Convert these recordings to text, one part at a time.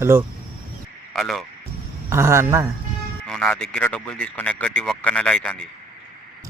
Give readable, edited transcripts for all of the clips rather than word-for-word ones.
Hello. Hello అన్నా. నువ్వు నా దగ్గర డబ్బులు తీసుకుని ఎగ్గట్టి ఒక్క నెల అవుతుంది.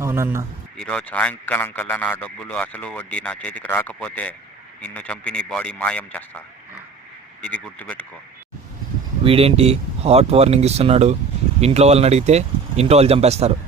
అవునన్నా. ఈరోజు సాయంకాలం కల్లా నా డబ్బులు అసలు వడ్డీ నా చేతికి రాకపోతే నిన్ను చంపి నీ బాడీ మాయం చేస్తా. ఇది గుర్తుపెట్టుకో. వీడేంటి హాట్ వార్నింగ్ ఇస్తున్నాడు? ఇంట్లో వాళ్ళని అడిగితే ఇంట్లో వాళ్ళు చంపేస్తారు,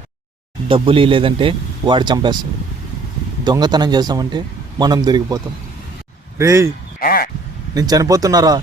డబ్బులు లేదంటే వాడు చంపేస్తాడు, దొంగతనం చేస్తామంటే మనం దొరికిపోతాం. రేయ్, నేను చనిపోతున్నారా?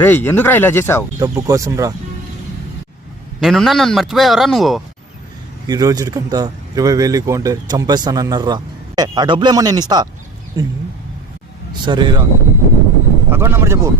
రే, ఎందుకురా ఇలా చేసావు? డబ్బు కోసం రా. నేనున్నాను, నన్ను మర్చిపోయావరా నువ్వు? ఈ రోజుకంతా 20,000 కొంటే చంపేస్తానన్నారా? ఆ డబ్బులేమో నేను ఇస్తా. సరేరా. అకౌంట్ నెంబర్ చెప్పు.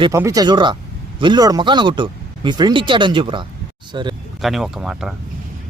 రేపు పంపించా చూడరా, వెళ్ళి వాడు మకాన కొట్టు, మీ ఫ్రెండ్ ఇచ్చాడని చెప్పురా. సరే. కానీ ఒక్క మాటరా,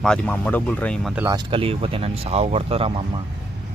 మాది మా అమ్మ డబ్బులు రా. ఈ మంత్ లాస్ట్ కల్లా ఇవ్వకపోతే నన్ను సాగు కొడతారా మా అమ్మ.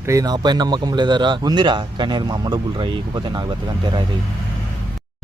రే, నాపై నమ్మకం లేదారా? ఉందిరా, కానీ అది మా అమ్మ డబ్బులు రా. ఇకపోతే నాకు బతకంతే రా. ఇది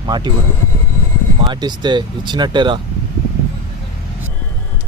మాటి ఊరు. మాటిస్తే ఇచ్చినట్టేరా.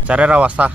సరేరా, వస్తా.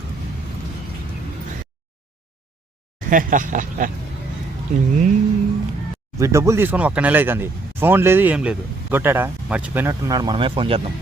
వీటి డబ్బులు తీసుకొని ఒక్క నెల అవుతుంది. ఫోన్ లేదు, ఏం లేదు. కొట్టాడా? మర్చిపోయినట్టున్నాడు, మనమే ఫోన్ చేద్దాం.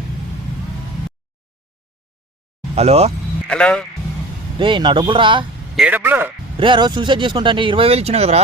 హలో. హలో. రే, నా డబ్బులు రా. ఏ డబ్బులు? రే, ఆ రోజు సూసైడ్ చేసుకుంటా అంటే 20,000 ఇచ్చినా కదరా.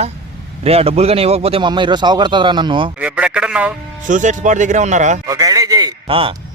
రే, ఆ డబ్బులు కానీ ఇవ్వకపోతే మా అమ్మ ఈరోజు సాగు కొడతారా నన్ను. నువ్వు ఎప్పుడు ఎక్కడున్నావు? సూసైడ్ స్పాట్ దగ్గరే ఉన్నారా? ఒక ఐడియా చెయ్యి.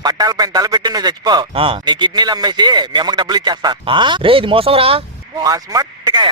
పట్టాల పైన తలపెట్టి నువ్వు చచ్చిపో. నీ కిడ్నీలు అమ్మేసి మీ అమ్మకి డబ్బులు ఇచ్చేస్తా. రే, ఇది మోసం రా. మోసమట్టుకాయ.